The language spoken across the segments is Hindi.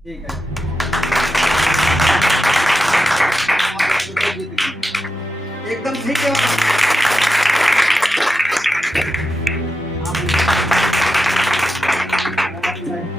ठीक है। एकदम ठीक है।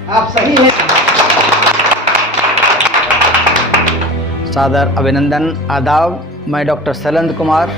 आप सही हैं। सादर अभिनंदन, आदाब। मैं डॉक्टर शैलेंद्र कुमार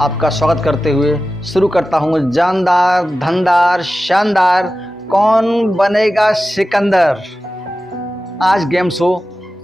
आपका स्वागत करते हुए शुरू करता हूँ जानदार, धनदार, शानदार कौन बनेगा सिकंदर। आज गेम शो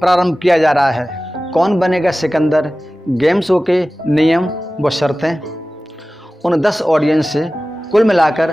प्रारंभ किया जा रहा है। कौन बनेगा सिकंदर गेम शो के नियम व शर्तें। उन 10 ऑडियंस से कुल मिलाकर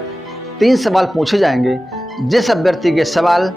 3 सवाल पूछे जाएंगे। जिस अभ्यर्थी के सवाल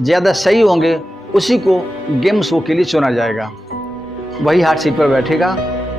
ज़्यादा सही होंगे उसी को गेम शो के लिए चुना जाएगा। वही हॉट सीट पर बैठेगा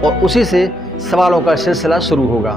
और उसी से सवालों का सिलसिला शुरू होगा।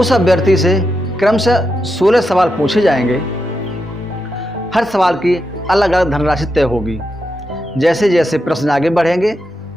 उस अभ्यर्थी से क्रमशः 16 सवाल पूछे जाएंगे। हर सवाल की अलग अलग धनराशि तय होगी। जैसे जैसे प्रश्न आगे बढ़ेंगे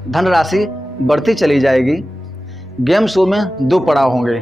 धनराशि बढ़ती चली जाएगी। गेम शो में 2 पड़ाव होंगे।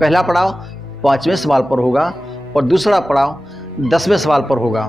पहला पड़ाव 5वें सवाल पर होगा और दूसरा पड़ाव 10वें सवाल पर होगा।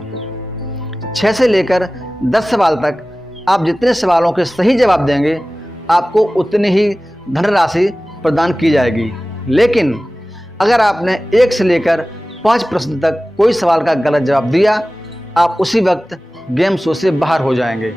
6 से लेकर 10 सवाल तक आप जितने सवालों के सही जवाब देंगे आपको उतनी ही धनराशि प्रदान की जाएगी। लेकिन अगर आपने 1 से लेकर 5 प्रश्न तक कोई सवाल का गलत जवाब दिया आप उसी वक्त गेम शो से बाहर हो जाएंगे।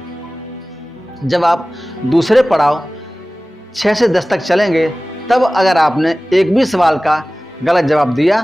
जब आप दूसरे पड़ाव 6 से 10 तक चलेंगे तब अगर आपने एक भी सवाल का गलत जवाब दिया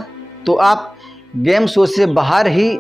तो आप गेम शो से बाहर ही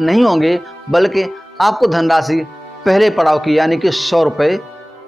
नहीं होंगे बल्कि आपको धनराशि पहले पड़ाव की यानी कि 100 रुपये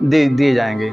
दिए जाएंगे।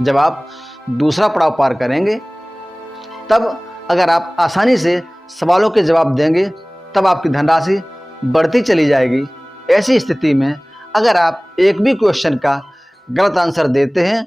जब आप दूसरा पड़ाव पार करेंगे तब अगर आप आसानी से सवालों के जवाब देंगे तब आपकी धनराशि बढ़ती चली जाएगी। ऐसी स्थिति में अगर आप एक भी क्वेश्चन का गलत आंसर देते हैं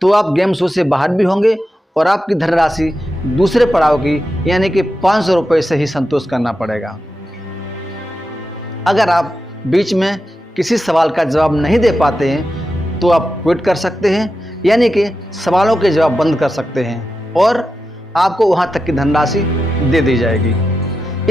तो आप गेम शो से बाहर भी होंगे और आपकी धनराशि दूसरे पड़ाव की यानी कि 500 रुपये से ही संतोष करना पड़ेगा। अगर आप बीच में किसी सवाल का जवाब नहीं दे पाते हैं तो आप क्विट कर सकते हैं यानी कि सवालों के जवाब बंद कर सकते हैं और आपको वहाँ तक की धनराशि दे दी जाएगी।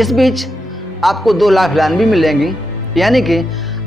इस बीच आपको 2 लाइफलाइन भी मिलेंगी यानी कि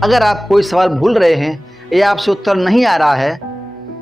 अगर आप कोई सवाल भूल रहे हैं या आपसे उत्तर नहीं आ रहा है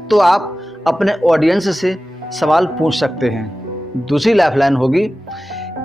तो आप अपने ऑडियंस से सवाल पूछ सकते हैं। दूसरी लाइफलाइन होगी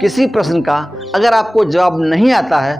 किसी प्रश्न का अगर आपको जवाब नहीं आता है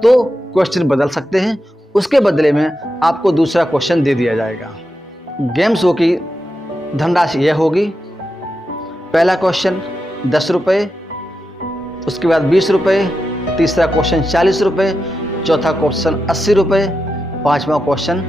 तो क्वेश्चन बदल सकते हैं, उसके बदले में आपको दूसरा क्वेश्चन दे दिया जाएगा। गेम शो की धनराशि यह होगी। पहला क्वेश्चन 10 रुपये, उसके बाद 20 रुपये, तीसरा क्वेश्चन 40 रुपये, चौथा क्वेश्चन 80 रुपये, 5वां क्वेश्चन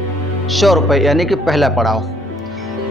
100 रुपये यानी कि पहला पड़ाव,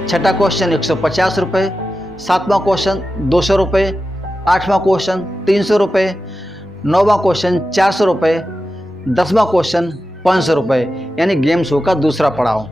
छठा क्वेश्चन 150 रुपये, 7वां क्वेश्चन 200 रुपये, 8वां क्वेश्चन 300 रुपये, 9वां क्वेश्चन 400 रुपये, 10वां क्वेश्चन 500 रुपये यानी गेम शो का दूसरा पड़ाव,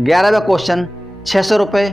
11वां क्वेश्चन 600 रुपये,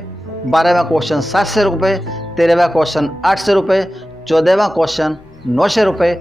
12वां क्वेश्चन 700 रुपये, 13वां क्वेश्चन 800 रुपये, 14वां क्वेश्चन 900 रुपये,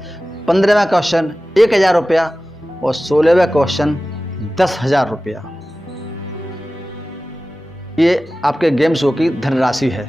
15वां क्वेश्चन 1000 रुपया और 16वां क्वेश्चन 10,000 रुपया। ये आपके गेम शो की धनराशि है।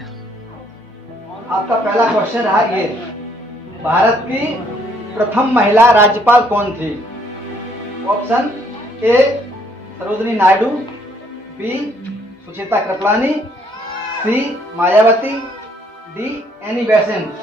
आपका पहला क्वेश्चन रहा ये, भारत की प्रथम महिला राज्यपाल कौन थी? Option A Sarojini Naidu, B Suchitra Kripalani, C Mayawati, D Annie Besant.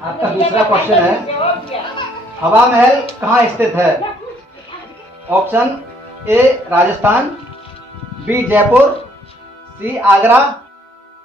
आपका दूसरा क्वेश्चन है हवा महल कहाँ स्थित है? Option A Rajasthan, B Jaipur, C Agra,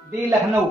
D Lucknow.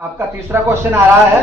आपका तीसरा क्वेश्चन आ रहा है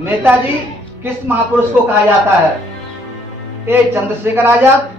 नेताजी किस महापुरुष को कहा जाता है? ए चंद्रशेखर आजाद,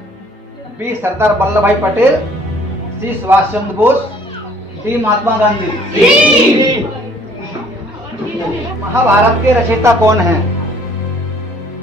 बी सरदार वल्लभ भाई पटेल, सी सुभाष चंद्र बोस, डी महात्मा गांधी। महाभारत के रचयिता कौन हैं?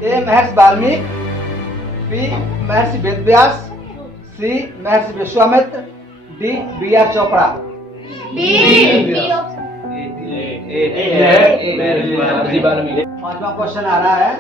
ए महर्षि वाल्मीकि, बी महर्षि Vedvyas, C Maharshi Vishwamitra, D B R Chopra. पांचवा क्वेश्चन आ रहा है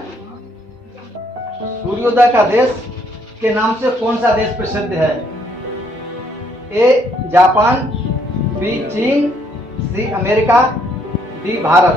सूर्योदय का देश के नाम से कौन सा देश प्रसिद्ध है? ए Japan, B China, C America, D Bharat.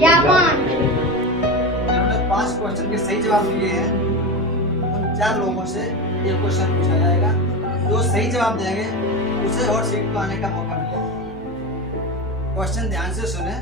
Japan. हमने 5 क्वेश्चन के सही जवाब दिए हैं। उन 4 लोगों से एक क्वेश्चन पूछा जाएगा। जो सही जवाब देंगे उसे और सीट पर आने का मौका मिलेगा। क्वेश्चन ध्यान से सुने।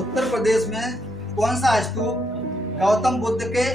उत्तर प्रदेश में कौन सा स्तूप गौतम बुद्ध के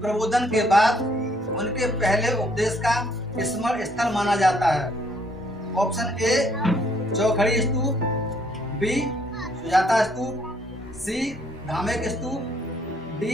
प्रबोधन के बाद उनके पहले उपदेश का स्मरण स्थल माना जाता है? ऑप्शन ए चौखड़ी स्तूप, बी सुजाता स्तूप, सी धामेक स्तूप, डी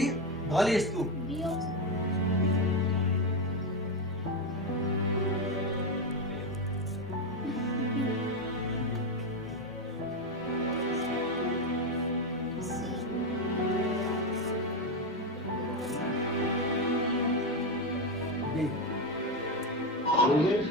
धौली स्तूप।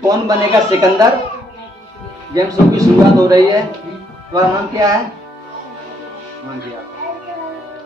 कौन बनेगा सिकंदर? गेम शो की शुरुआत हो रही है। तुम्हारा नाम क्या है?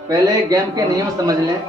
पहले गेम के नियम समझ लें।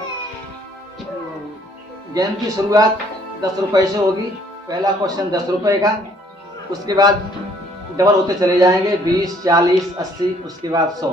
गेम की शुरुआत 10 रुपए से होगी। पहला क्वेश्चन 10 रुपए का, उसके बाद डबल होते चले जाएंगे 20, 40, 80, उसके बाद 100।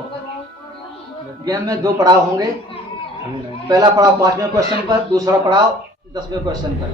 गेम में 2 पड़ाव होंगे। पहला पड़ाव 5वें क्वेश्चन पर, दूसरा पड़ाव 10वें क्वेश्चन पर।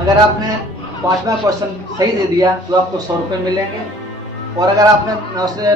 अगर आपने 5वां क्वेश्चन सही दे दिया तो आपको 100 रुपये मिलेंगे। और अगर आपने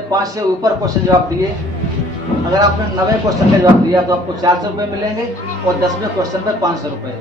5 से ऊपर क्वेश्चन जवाब दिए, अगर आपने 90 क्वेश्चन का जवाब दिया तो आपको 400 रुपये मिलेंगे और 10वें क्वेश्चन पर 500 रुपये।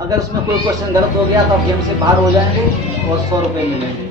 अगर उसमें कोई क्वेश्चन गलत हो गया तो आप गेम से बाहर हो जाएंगे और 100 रुपये मिलेंगे।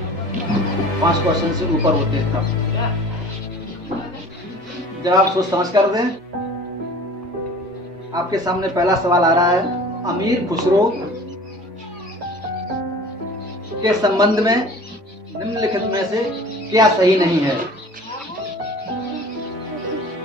5 क्वेश्चन से ऊपर होते हैं तब। जवाब सोच समझ कर दें। आपके सामने पहला सवाल आ रहा है। अमीर खुसरो के संबंध में निम्नलिखित में से क्या सही नहीं है?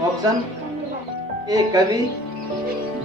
ऑप्शन ए कवि,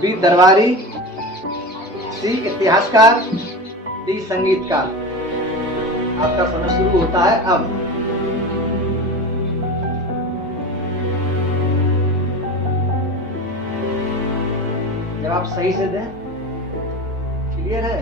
बी दरबारी, सी इतिहासकार, डी संगीतकार। आपका समय शुरू होता है अब। जवाब सही से दें। क्लियर है?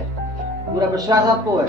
पूरा विश्वास आपको है?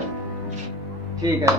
ठीक है।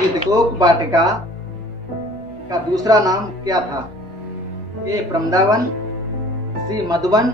गीतकोक वाटिका का दूसरा नाम क्या था? ए प्रमदावन, सी मधुवन,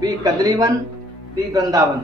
बी कदलीवन, डी वृंदावन।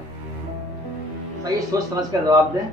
सही सोच समझ कर जवाब दें।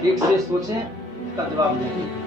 ठीक से सोचें, इसका जवाब दें।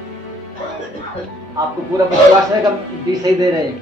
आपको पूरा विश्वास है कि डी सही दे रहे हैं?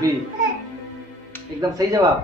बी एकदम सही जवाब।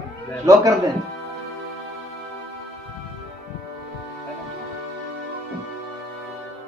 लॉक कर दें।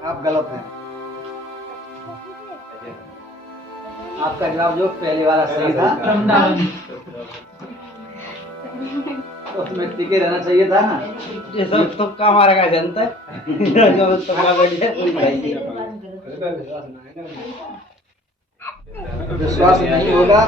आप गलत हैं। आपका जवाब जो पहले वाला सही था। तो उसमें टिके रहना चाहिए था ना। ये सब तो काम आ रहा है जनता विश्वास नहीं होगा।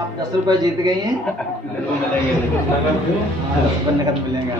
आप 10 रुपए जीत गई हैं। 10 रुपए नकद मिलेंगे।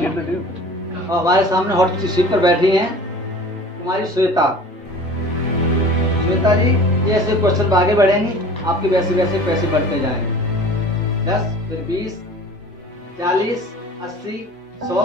और हमारे सामने हॉट सीट पर बैठी हैं कुमारी श्वेता। श्वेता जी, जैसे क्वेश्चन आगे बढ़ेंगी आपके वैसे वैसे पैसे बढ़ते जाएंगे। 10, फिर 20, 40, 80, 100।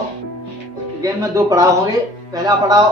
गेम में 2 पड़ाव होंगे। पहला पड़ाव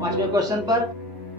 5वें क्वेश्चन पर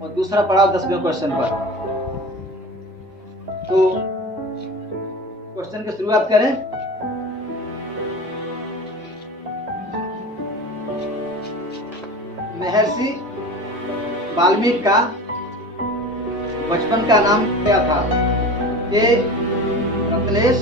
और दूसरा पड़ाव 10वें क्वेश्चन पर। तो क्वेश्चन की शुरुआत करें। महर्षि वाल्मीकि का बचपन का नाम क्या था? ए रत्नेश,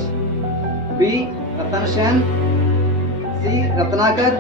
बी रतनसेन, सी रत्नाकर,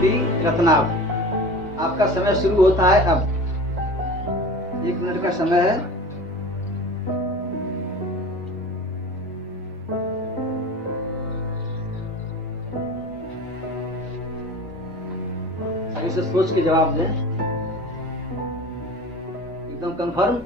डी रत्नाभ। आपका समय शुरू होता है अब। 1 मिनट का समय है। सही से सोच के जवाब दें। एकदम कंफर्म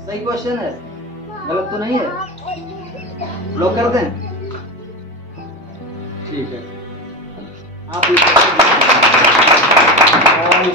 सही क्वेश्चन है, गलत तो नहीं है? लॉक कर दें। ठीक है, आप अब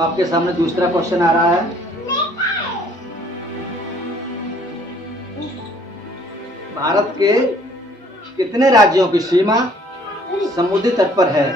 आपके सामने दूसरा क्वेश्चन आ रहा है। भारत के कितने राज्यों की सीमा समुद्री तट पर है?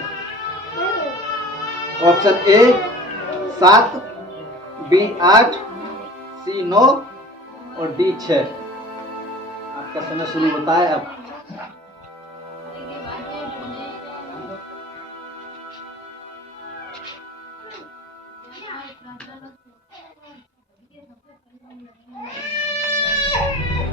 ऑप्शन ए 7, बी 8, सी 9 और डी 6। आपका समय शुरू होता है अब।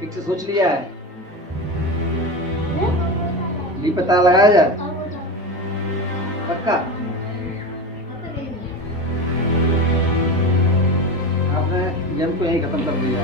ठीक से सोच लिया है? डी पता लगाया जाए? पक्का? आपने गेम को यही खत्म कर दिया।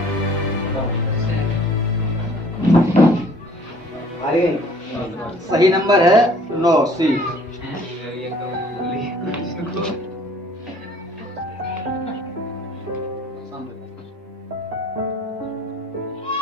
अरे सही नंबर है 9, सी।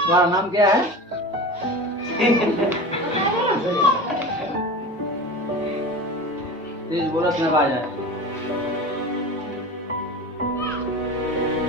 तुम्हारा नाम क्या है? तेज बोलो, सुना आ जाए।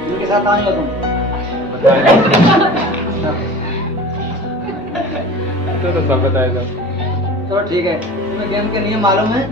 इनके साथ आएंगे तुम? तो सब बताएगा। चलो ठीक है, तुम्हें गेम के नियम मालूम है,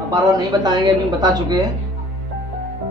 अब बार बार नहीं बताएंगे, अभी बता चुके हैं।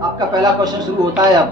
आपका पहला क्वेश्चन शुरू होता है अब।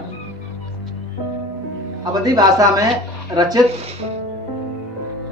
अवधी भाषा में रचित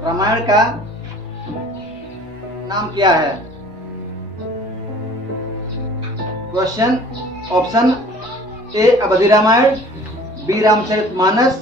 रामायण का नाम क्या है? Question option A Awadhi Ramayan, B Ramcharitmanas,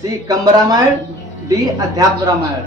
C Kamba Ramayan, D Adhyatma Ramayan.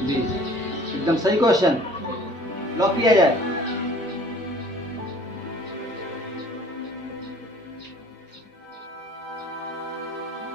B एकदम सही क्वेश्चन, लॉक किया जाए।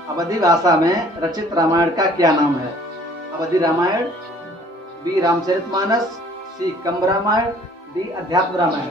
अवधी भाषा में रचित रामायण का क्या नाम है? अवधी Ramayan, B Ramcharitmanas, C Kamba Ramayan, D Adhyatma Ramayan.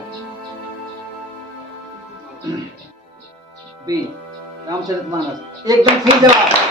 B Ramcharitmanas एकदम सही जवाब।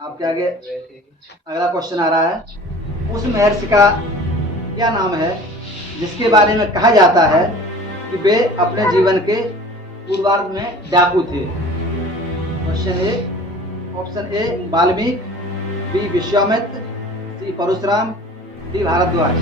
आपके आगे अगला क्वेश्चन आ रहा है। उस महर्षि का क्या नाम है जिसके बारे में कहा जाता है कि वे अपने जीवन के पूर्वार्ध में डाकू थे? Question A option A Valmiki, B Vishwamitra, C Parshuram, D Bharadwaj.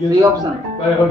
C option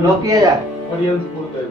lock किया जाए। ऑडियंस पूछता है।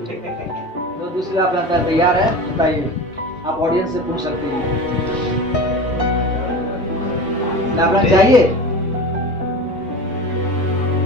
तो दूसरी आप तैयार है? बताइए, आप ऑडियंस से पूछ सकते हैं। लाभना चाहिए?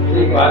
ठीक है।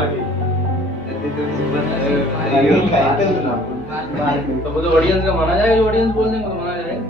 तो वो तो ऑडियंस का माना जाएगा, जो ऑडियंस बोल देंगे तो माना जाएगा।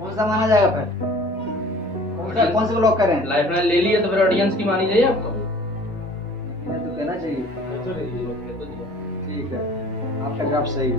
कौन सा माना जाएगा फिर? कौन से लॉक करें? लाइफलाइन ले लिया तो फिर ऑडियंस की मानी जाइए आपको। इन्हें तो कहना चाहिए। ठीक है, आपका जवाब सही है।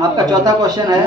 आपका चौथा क्वेश्चन है।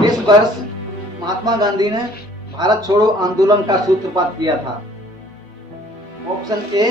किस वर्ष महात्मा गांधी ने भारत छोड़ो आंदोलन का सूत्रपात किया था? Option A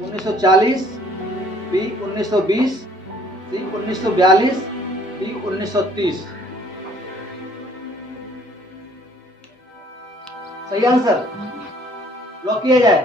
1940, B 1920, C 1942, D 1930। सही आंसर लॉक किया जाए।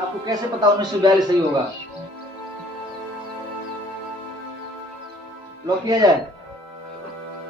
आपको कैसे पता 1942 सही होगा? लॉक किया जाए।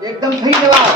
एकदम सही जवाब।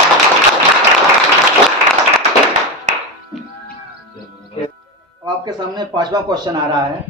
अब आपके सामने पांचवा क्वेश्चन आ रहा है,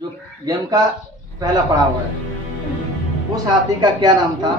जो गेम का पहला पड़ाव है। उस हाथी का क्या नाम था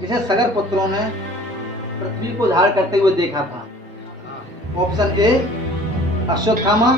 जिसे सगर पुत्रों ने पृथ्वी को धारण करते हुए देखा था? ऑप्शन ए अश्वत्थामा,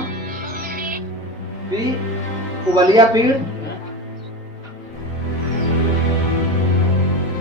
बी कुबलिया पीड़,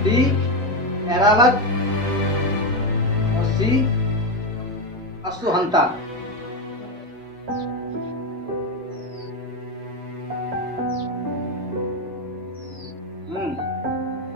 डी ऐरावत और सी अश्वहंता।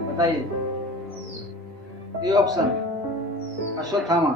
बताइए। ए ऑप्शन अश्वत्थामा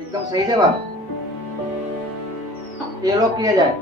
एकदम सही जवाब। ये लॉक किया जाए।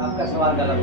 आपका सवाल गलत।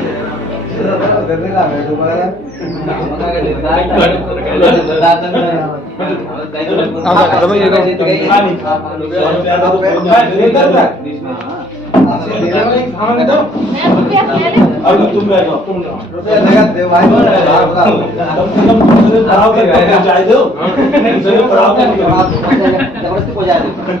जबरदस्ती पहुंचा दो।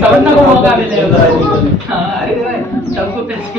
समझना को मौका मिलेगा। सबको कैसे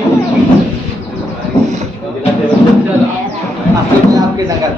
आपके नगर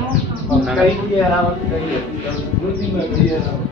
कहीं की अरावत कहीं है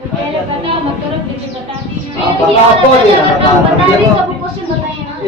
पहले बता मतलब मुझे बता दीजिए।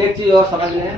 एक चीज और समझ लें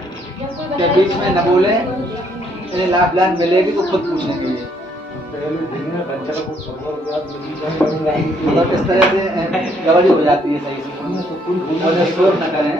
कि बीच में न बोले, इन्हें लाइफ लाइन मिलेगी तो खुद पूछने के लिए। पहले दिन में बच्चा को 100 रुपया मतलब इस तरह से गड़बड़ी हो जाती है सही से। और शोर न करें।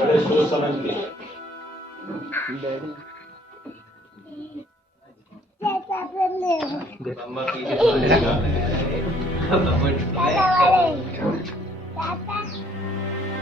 बड़े सोच समझ के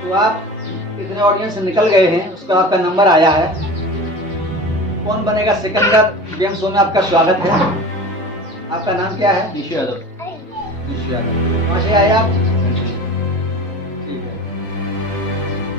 तो आप इतने ऑडियंस से निकल गए हैं, उसका आपका नंबर आया है। कौन बनेगा सिकंदर गेम शो में आपका स्वागत है। आपका नाम क्या है? निशु यादव। निशु यादव, कहाँ से आए आप? ठीक है।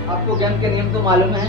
आपको गेम के नियम तो मालूम है,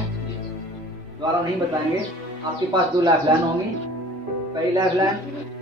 दोबारा नहीं बताएंगे। आपके पास 2 लाइफ लाइन होंगी। पहली लाइफ लाइन,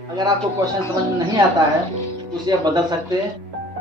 अगर आपको क्वेश्चन समझ में नहीं आता है तो उसे आप बदल सकते हैं,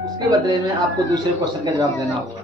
उसके बदले में आपको दूसरे क्वेश्चन का जवाब देना होगा।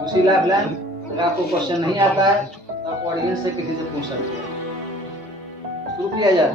दूसरी लाइफ लाइन, अगर आपको क्वेश्चन नहीं आता है तो आप ऑडियंस से किसी से पूछ सकते हैं। शुरू किया जाए।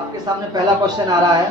आपके सामने पहला क्वेश्चन आ रहा है।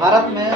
भारत में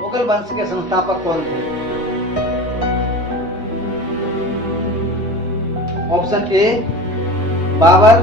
मुगल वंश के संस्थापक कौन थे? Option A Babur,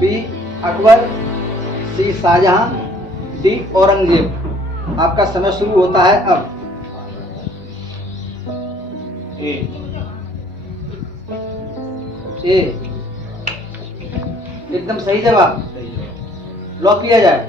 B Akbar, C Shahjahan, D Aurangzeb. आपका समय शुरू होता है अब। ए एकदम सही जवाब। लॉक किया जाए।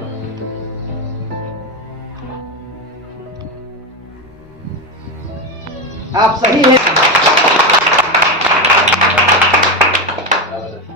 आप सही हैं।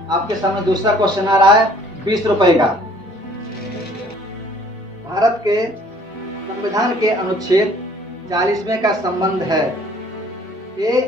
आपके सामने दूसरा क्वेश्चन आ रहा है 20 रुपए का। भारत के संविधान के अनुच्छेद 40वें का संबंध है? ए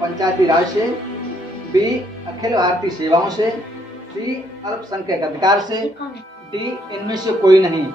पंचायती राज से, बी अखिल भारतीय सेवाओं से, सी अल्पसंख्यक अधिकार से, डी इनमें से कोई नहीं।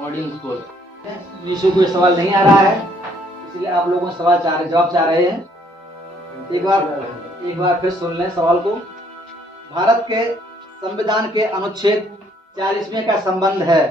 ऑडियंस को निशु को सवाल नहीं आ रहा है, इसलिए आप लोगों से जवाब चाह रहे हैं। एक बार फिर सुन लें सवाल को। भारत के संविधान के अनुच्छेद 40वें का संबंध है?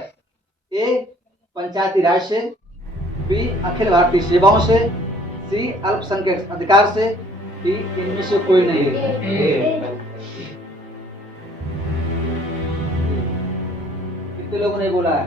ए पंचायती राज से, बी अखिल भारतीय सेवाओं से, सी अल्पसंख्यक अधिकार से, डी इनमें से कोई नहीं। कितने लोगों ने बोला है?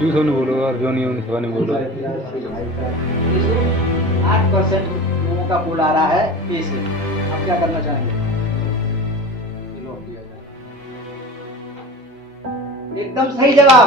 दूसरों ने बोलो और जो नहीं उन्हें बोलो। 8% लोगों का पोल आ रहा है ए से। आप क्या करना चाहेंगे? एकदम सही जवाब।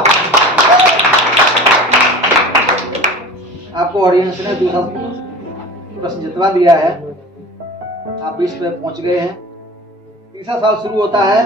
आपको ऑडियंस ने दूसरा प्रश्न जितवा दिया है। आप 20 पे पहुंच गए हैं। तीसरा सवाल शुरू होता है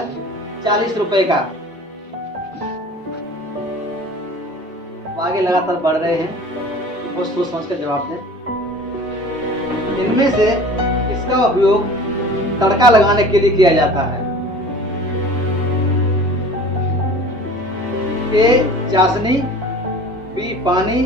40 रुपए का। आगे लगातार बढ़ रहे हैं। बहुत सोच समझ कर जवाब दें। इनमें से इसका किसका उपयोग तड़का लगाने के लिए किया जाता है? ए चाशनी, बी पानी,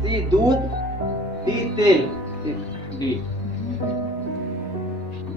सी दूध, डी तेल। डी।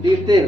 डी तेल।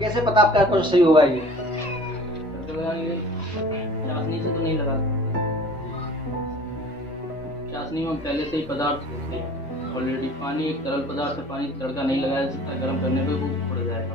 कैसे पता आपका क्वेश्चन सही होगा ये? चाशनी से तो नहीं लगा सकते। चाशनी में पहले से ही पदार्थ होते हैं ऑलरेडी। पानी एक तरल पदार्थ है, पानी तड़का नहीं लगाया जा सकता, गर्म करने पे वो उड़ जाएगा।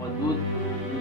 और दूध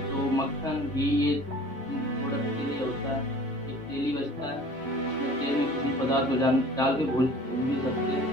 तो मक्खन घी ये प्रोडक्ट के लिए होता है, एक तेली बचता है। इसमें तेल में किसी पदार्थ को डाल के भून भी सकते हैं,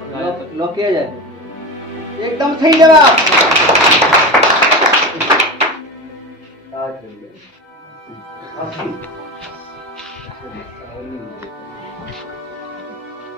पकाया सकते हैं। लॉक किया जाए। एकदम सही जवाब।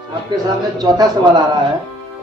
आपके सामने चौथा सवाल आ रहा है।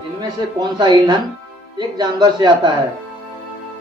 इनमें से कौन सा ईंधन एक जानवर से आता है?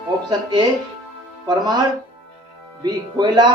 ऑप्शन ए परमाणु, बी कोयला,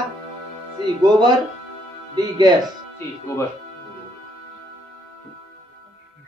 सी गोबर, डी गैस। सी गोबर।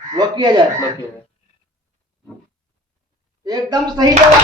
लॉक किया जाए। लॉक किया जाए। एकदम सही जवाब।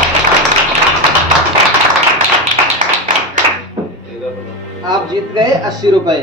आप जीत गए 80 रुपए।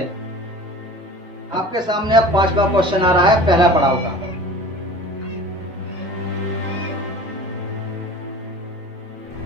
आपके सामने अब 5वां क्वेश्चन आ रहा है पहला पड़ाव का।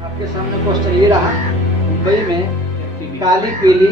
आपके सामने क्वेश्चन ये रहा, मुंबई में काली पीली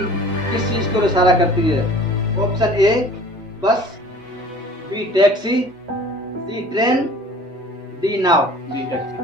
किस चीज को इशारा करती है? Option A bus, B taxi, C train, D नाव। B taxi.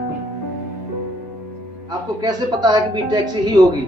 आपको कैसे पता है कि बी टैक्सी ही होगी?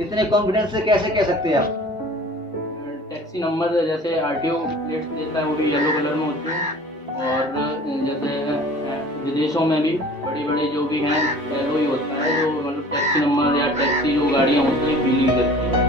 इतने कॉन्फिडेंस से कैसे कह सकते हैं आप? टैक्सी नंबर जैसे आरटीओ प्लेट्स देता है वो भी येलो कलर में होती है। और जैसे विदेशों में भी बड़ी बड़ी जो भी हैं येलो ही होता है, जो मतलब टैक्सी नंबर या टैक्सी जो गाड़ियाँ होती हैं पीली करती है।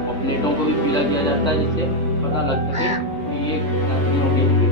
और प्लेटों को भी पीला किया जाता है जिससे पता लग सके कि ये यात्रियों के लिए।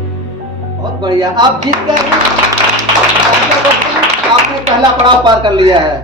बहुत बढ़िया, आप जीत गए। आपने पहला पड़ाव पार कर लिया है।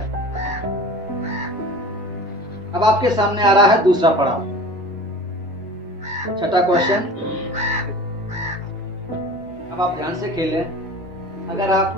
अब आपके सामने आ रहा है दूसरा पड़ाव। छठा क्वेश्चन। अब आप ध्यान से खेलें। अगर आप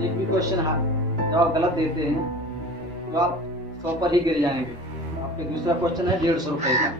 एक भी क्वेश्चन जवाब गलत देते हैं तो आप 100 पर ही गिर जाएंगे। आपके दूसरा क्वेश्चन है 150 रुपए का।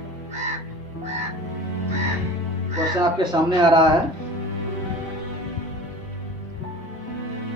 क्वेश्चन आपके सामने आ रहा है।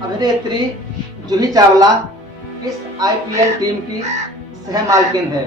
अभिनेत्री जूही चावला किस आईपीएल टीम की सह मालकिन है?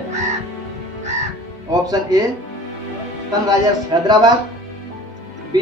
Option A Sunrisers Hyderabad, B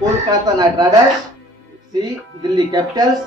Kolkata Knight Riders, C Delhi Capitals,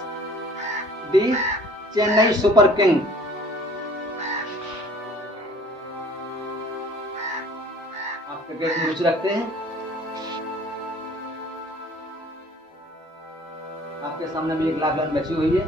D Chennai Super King. आप क्रिकेट में रुचि रखते हैं? आपके सामने भी 1 लाख रन बची हुई है।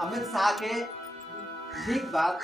अमित शाह के ठीक बाद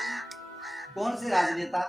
कौन से राजनेता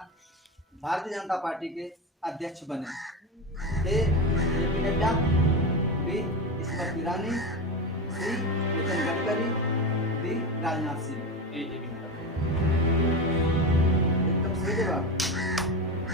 भारतीय जनता पार्टी के अध्यक्ष बने? ए जेपी नड्डा, बी स्मृति ईरानी, सी नितिन गडकरी, डी राजनाथ सिंह। एकदम सही जवाब।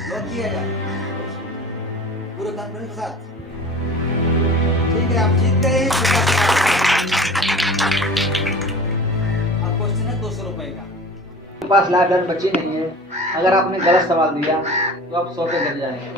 लॉक किया जाए पूरे कॉन्फिडेंस के साथ। ठीक है, आप जीत गए। अब क्वेश्चन है 200 रुपए का। आपके पास लाख रन बची नहीं है। अगर आपने गलत सवाल दिया तो आप 100 पे गिर जाएंगे।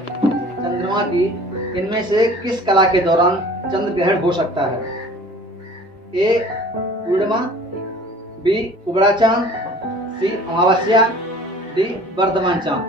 चंद्रमा की इनमें से किस कला के दौरान चंद्र ग्रहण हो सकता है? ए पूर्णिमा, बी उबड़ा चांद, सी अमावस्या, डी वर्धमान चांद।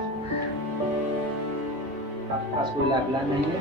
आपके पास कोई लाख लाइन नहीं है।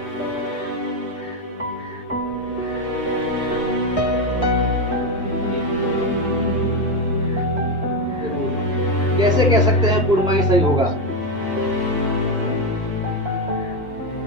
कैसे कह सकते हैं पूर्णिमा ही सही होगा?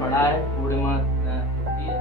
पढ़ा है पूर्णिमा होती है,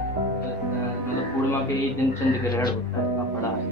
मतलब पूर्णिमा के लिए दिन चंद्र ग्रहण होता है, इतना पढ़ा है।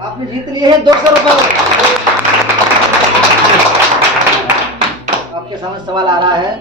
आपने जीत लिए हैं 200 रुपए। आपके सामने सवाल आ रहा है।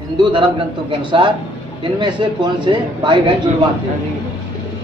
हिंदू धर्म ग्रंथों के अनुसार इनमें से कौन से भाई बहन जुड़वा थे?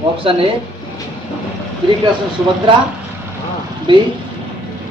Option A Shri Krishna Subhadra, B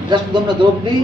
Dhrishtadyumna Draupadi,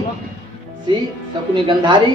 C Shakuni Gandhari,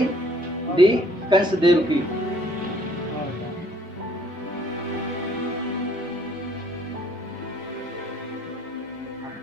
D Kans Devaki.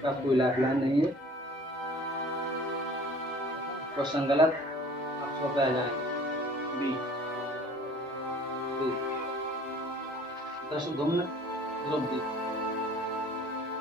आपका कोई लाइफलाइन नहीं है। क्वेश्चन गलत, आप 100 पे आ जाएंगे। बी। धुम्न द्रौपदी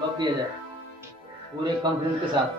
लॉक किया जाए पूरे कॉन्फिडेंस के साथ।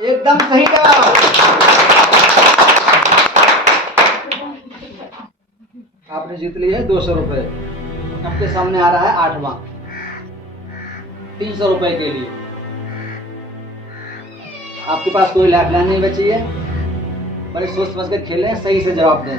एकदम सही जवाब। आपने जीत लिए 200 रुपए। आपके सामने आ रहा है 8वां 300 रुपए के लिए। आपके पास कोई लाइफलाइन नहीं बची है, बड़े सोच समझ कर खेलें, सही से जवाब दें।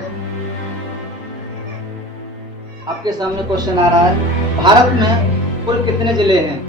आपके सामने क्वेश्चन आ रहा है, भारत में कुल कितने जिले हैं?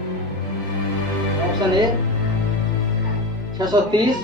Option A 630,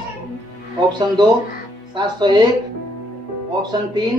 option 2 701, option 3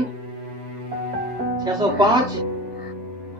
605,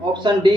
option D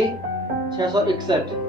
661।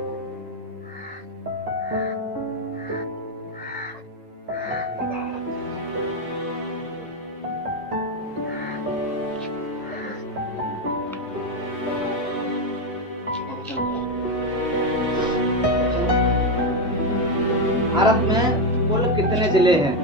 Bharat में कुल कितने जिले हैं?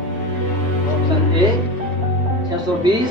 Option A 620,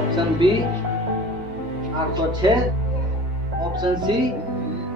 option B 806, option C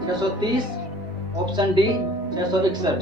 630, option D 661।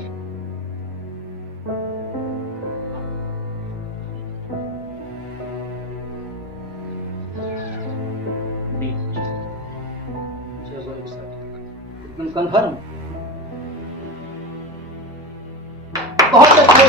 D. 661 एकदम कंफर्म। बहुत अच्छे।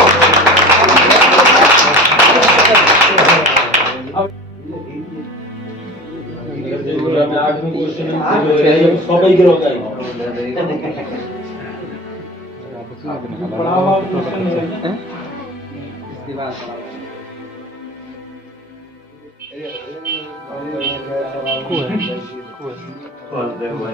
इसके बाद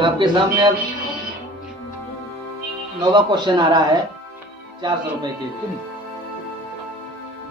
आपके सामने अब 9वां क्वेश्चन आ रहा है 400 रुपए के।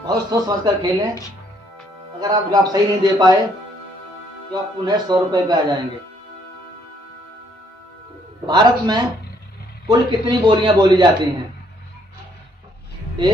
बहुत सोच समझ कर खेलें। अगर आप जवाब सही नहीं दे पाए तो आप पुनः 100 रुपए पे आ जाएंगे। भारत में कुल कितनी बोलियां बोली जाती हैं? ए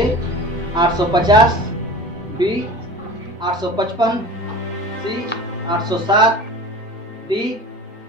850, बी 855, सी 807, डी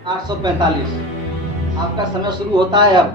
845। आपका समय शुरू होता है अब।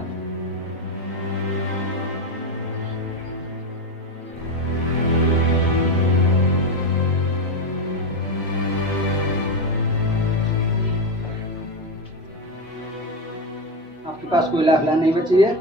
आपके पास कोई लाइफलाइन नहीं बची है।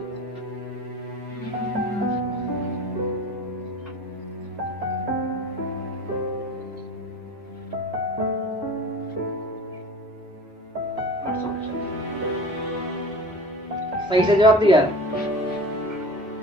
सही से जवाब दिया,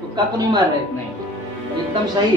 तुक्का तो नहीं मार रहे? नहीं, एकदम सही।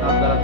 आप गलत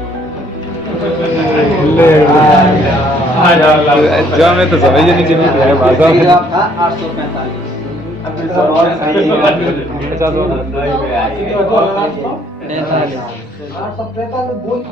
जवाब में तो समझ नहीं चली है भाषा सही जवाब था 845।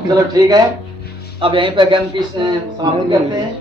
चलो ठीक है, अब यहीं पे गेम की समाप्ति करते हैं।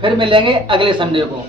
फिर मिलेंगे अगले संडे को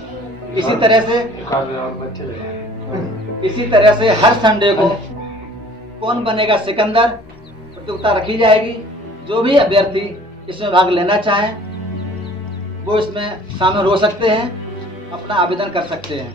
इसी तरह से हर संडे को कौन बनेगा सिकंदर प्रतियोगिता रखी जाएगी। जो भी अभ्यर्थी इसमें भाग लेना चाहें वो इसमें शामिल हो सकते हैं, अपना आवेदन कर सकते हैं।